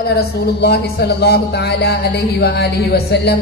قال رسول الله صلى الله تعالى عليه وآله وسلم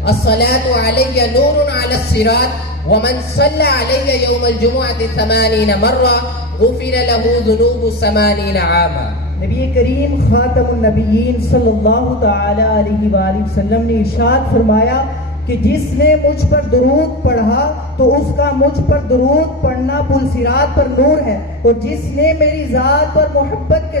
الصلاة علي نور على الصراط ومن صلى علي يوم الجمعة 80 مرة غفر له ذنوب 80 عاما. نبی کریم خاتم النبیین صلی اللہ تعالی علیہ وآلہ وسلم نے ارشاد فرمایا کہ جس نے مجھ پر درود پڑھا تو اس کا مجھ پر درود پڑھنا پل صراط پر نور ہے، اور جس نے میری ذات پر محبت کے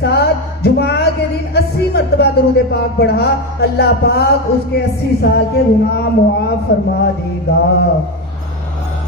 ساتھ جمعہ کے دن 80 مرتبہ درود پاک پڑھا، اللہ پاک اس کے 80 سال کے گناہ معاف فرما دے گا۔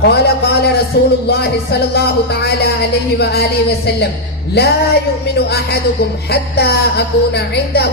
قال رسول الله صلى الله تعالى عليه وآله وسلم لا يؤمن أحدكم حتى أكون عنده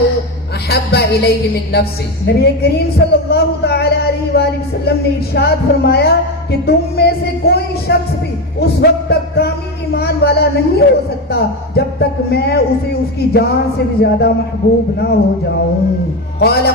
احب الیہ من نفسی۔ نبی کریم صلی اللہ تعالی علیہ وآلہ وسلم نے ارشاد فرمایا کہ تم میں سے کوئی شخص بھی اس وقت تک کامل ایمان والا نہیں ہو سکتا جب تک میں اسے اس کی جان سے بھی زیادہ محبوب نہ ہو جاؤں۔ قال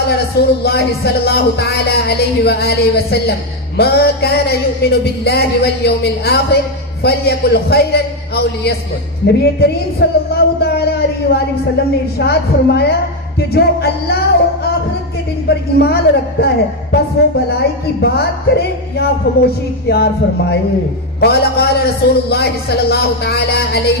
رسول اللہ صلی اللہ تعالی علیہ وآلہ وسلم ما كان يؤمن بالله واليوم الآخر فَلْيَقُلْ خَيْرًا أَوْ لِيَصْمُتْ۔ نبی کریم صلی اللہ تعالی علیہ وآلہ وسلم نے ارشاد فرمایا کہ جو اللہ اور آخرت کے دن پر ایمان رکھتا ہے پس وہ بھلائی کی بات کرے یا خاموشی اختیار فرمائے۔ قال رسول اللہ صلی اللہ تعالی علیہ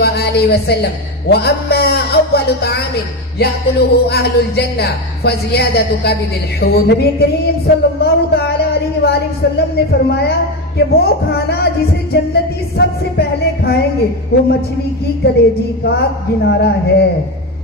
وآلہ وسلم وَأَمَّا أَوَّلُ طَعَامٍ يَأْكُلُهُ أَهْلُ الْجَنَّةِ فَزِيَادَةُ كَبِدِ الْحُوتِ۔ نبی کریم صلی اللہ تعالی علیہ وآلہ وسلم نے فرمایا کہ وہ کھانا جسے جنتی سب سے پہلے کھائیں گے وہ مچھلی کی کلیجی کا کنارہ ہے۔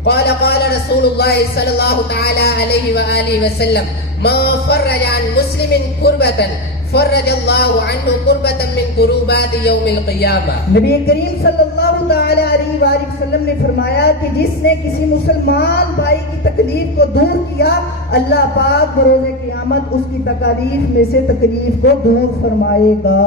قال رسول اللہ صلی اللہ تعالی علیہ وآلہ وسلم ما فرج عن مسلم کربة فرج اللہ عنہ کربة من کروبات یوم القیامہ۔ نبی کریم صلی اللہ تعالی علیہ وآلہ وسلم نے فرمایا کہ جس نے کسی مسلمان بھائی کی تکلیف کو دور کیا اللہ پاک بروز قیامت اس کی تکالیف میں سے تکلیف کو دور فرمائے گا۔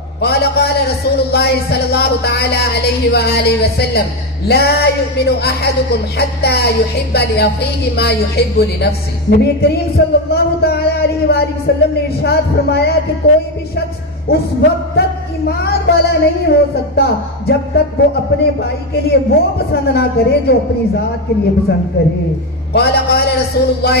قال رسول اللہ صلی اللہ تعالی علیہ وآلہ وسلم لا يؤمن احدكم حتى يحب لأخيه ما يحب لنفسه۔ نبی کریم صلی اللہ تعالی علیہ وآلہ وسلم نے ارشاد فرمایا کہ کوئی بھی شخص اس وقت تک ایمان والا نہیں ہو سکتا جب تک وہ اپنے بھائی کے لیے وہ پسند نہ کرے جو اپنی ذات کے لیے پسند کرے۔ قال رسول اللہ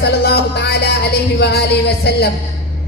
صلی اللہ تعالی علیہ وآلہ وسلم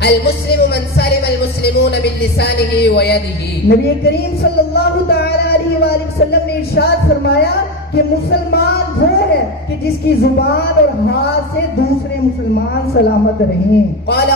المسلم من سلم المسلمون من لسانه ويده۔ نبی کریم صلی اللہ تعالی علیہ وآلہ وسلم نے ارشاد فرمایا کہ مسلمان وہ ہے کہ جس کی زبان اور ہاتھ سے دوسرے مسلمان سلامت رہیں۔ قال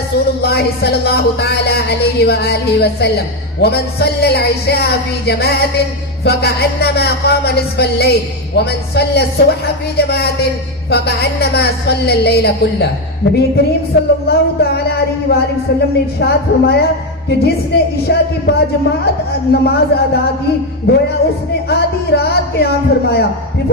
رسول اللہ صلی اللہ تعالی علیہ وآلہ وسلم ومن صلى العشاء في جماعة فكأنما قام نصف الليل ومن صلى الصبح في جماعة فكأنما صلى الليل كله۔ نبی کریم صلی اللہ تعالی علیہ وآلہ وسلم نے ارشاد فرمایا کہ جس نے عشاء کی باجماعت نماز ادا کی گویا اس نے آدھی رات قیام فرمایا، پھر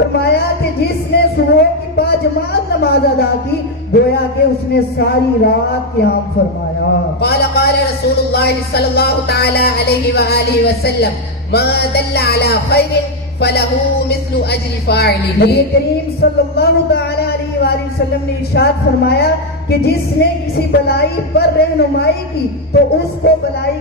فرمایا کہ جس نے صبح کی باجماعت نماز ادا کی گویا کہ اس نے ساری رات قیام فرمایا۔ قال رسول اللہ صلی اللہ تعالی علیہ وآلہ وسلم ما دل علی خیر فَلَهُ مِثْلُ أَجْرِ فَاعِلِهِ۔ نبی کریم صلی اللہ تعالی علیہ وآلہ وسلم نے ارشاد فرمایا کہ جس نے کسی بلائی پر رہنمائی کی تو اس کو بلائی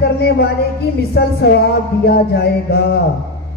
کرنے والے کی مثل ثواب دیا جائے گا۔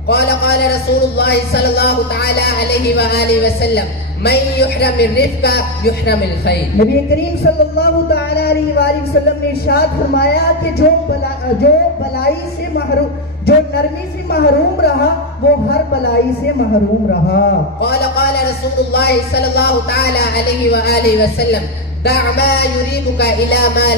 قال رسول اللہ صلی اللہ تعالی علیہ وآلہ وسلم من يحرم الرفق يحرم الخیر۔ نبی کریم صلی اللہ تعالی علیہ وآلہ وسلم نے ارشاد فرمایا کہ جو بلائی سے محروم جو نرمی سے محروم رہا وہ ہر بلائی سے محروم رہا۔ قال رسول اللہ صلی اللہ تعالی علیہ وآلہ وسلم دع ما یریبک الی ما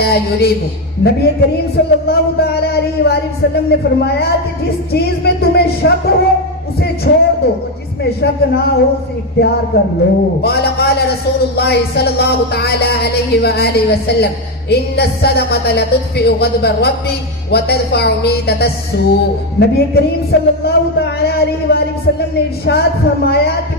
لا یریبک۔ نبی کریم صلی اللہ تعالی علیہ وآلہ وسلم نے فرمایا کہ جس چیز میں تمہیں شک ہو اسے چھوڑ دو اور جس میں شک نہ ہو اسے اختیار کر لو۔ قال رسول اللہ صلی اللہ تعالی علیہ وآلہ وسلم ان الصدقۃ لتطفئ غضب الرب وتدفع میتۃ السوء۔ نبی کریم صلی اللہ تعالی علیہ وآلہ وسلم نے ارشاد فرمایا کہ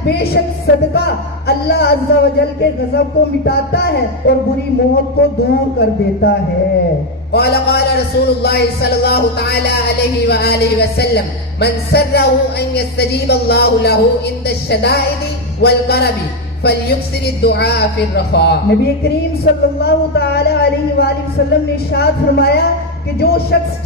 بے شک صدقہ اللہ عز و جل کے غضب کو مٹاتا ہے اور بری موت کو دور کر دیتا ہے۔ قال رسول اللہ صلی اللہ تعالی علیہ وآلہ وسلم من سرہ ان یستجیب اللہ له عند الشدائد والکرب فلیکثر الدعاء فی الرخاء۔ نبی کریم صلی اللہ تعالی علیہ وآلہ وسلم نے ارشاد فرمایا کہ جو شخص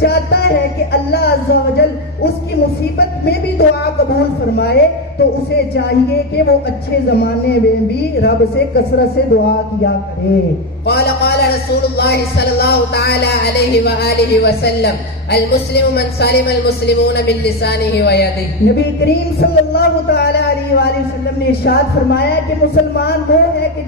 چاہتا ہے کہ اللہ عز و جل اس کی مصیبت میں بھی دعا قبول فرمائے تو اسے چاہیے کہ وہ اچھے زمانے میں بھی رب سے کثرت سے دعا کیا کرے. قال رسول الله صلى الله تعالى عليه وآله وسلم المسلم من سلم المسلمون من لسانه ويده. نبی کریم صلی اللہ تعالی علیہ وآلہ وسلم نے ارشاد فرمایا کہ مسلمان وہ ہے کہ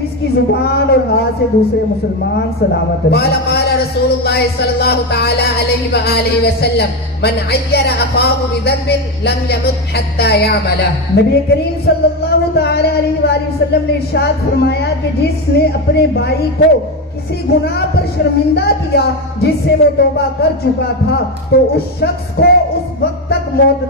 جس کی زبان اور ہاتھ سے دوسرے مسلمان سلامت رہے. قال رسول الله صلى الله تعالى عليه وآله وسلم من عير أخاه بذنب لم يمت حتى يعمله. نبی کریم صلی اللہ تعالی علیہ وآلہ وسلم نے ارشاد فرمایا کہ جس نے اپنے بھائی کو کسی گناہ پر شرمندہ کیا جس سے وہ توبہ کر چکا تھا تو اس شخص کو اس وقت تک موت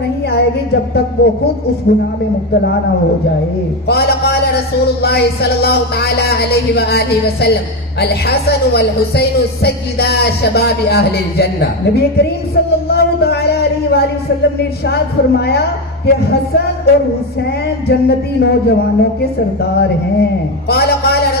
نہیں آئے گی جب تک وہ خود اس گناہ میں مبتلا نہ ہو جائے. قال رسول الله صلى الله تعالى عليه وآله وسلم الحسن والحسين سيدا شباب اہل الجنہ. نبی کریم صلی اللہ تعالی علیہ وآلہ وسلم نے ارشاد فرمایا کہ حسن اور حسین جنتی نوجوانوں کے سردار ہیں. قال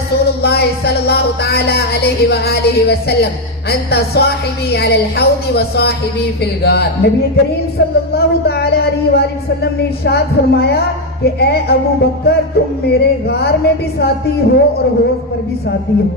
رسول الله صلى الله تعالى عليه وآله وسلم انت صاحبي على الحوض وصاحبي في الغار. نبی کریم صلی اللہ تعالی علیہ وآلہ وسلم نے ارشاد فرمایا کہ اے ابو بکر تم میرے غار میں بھی ساتھی ہو اور حوض پر بھی ساتھی ہو.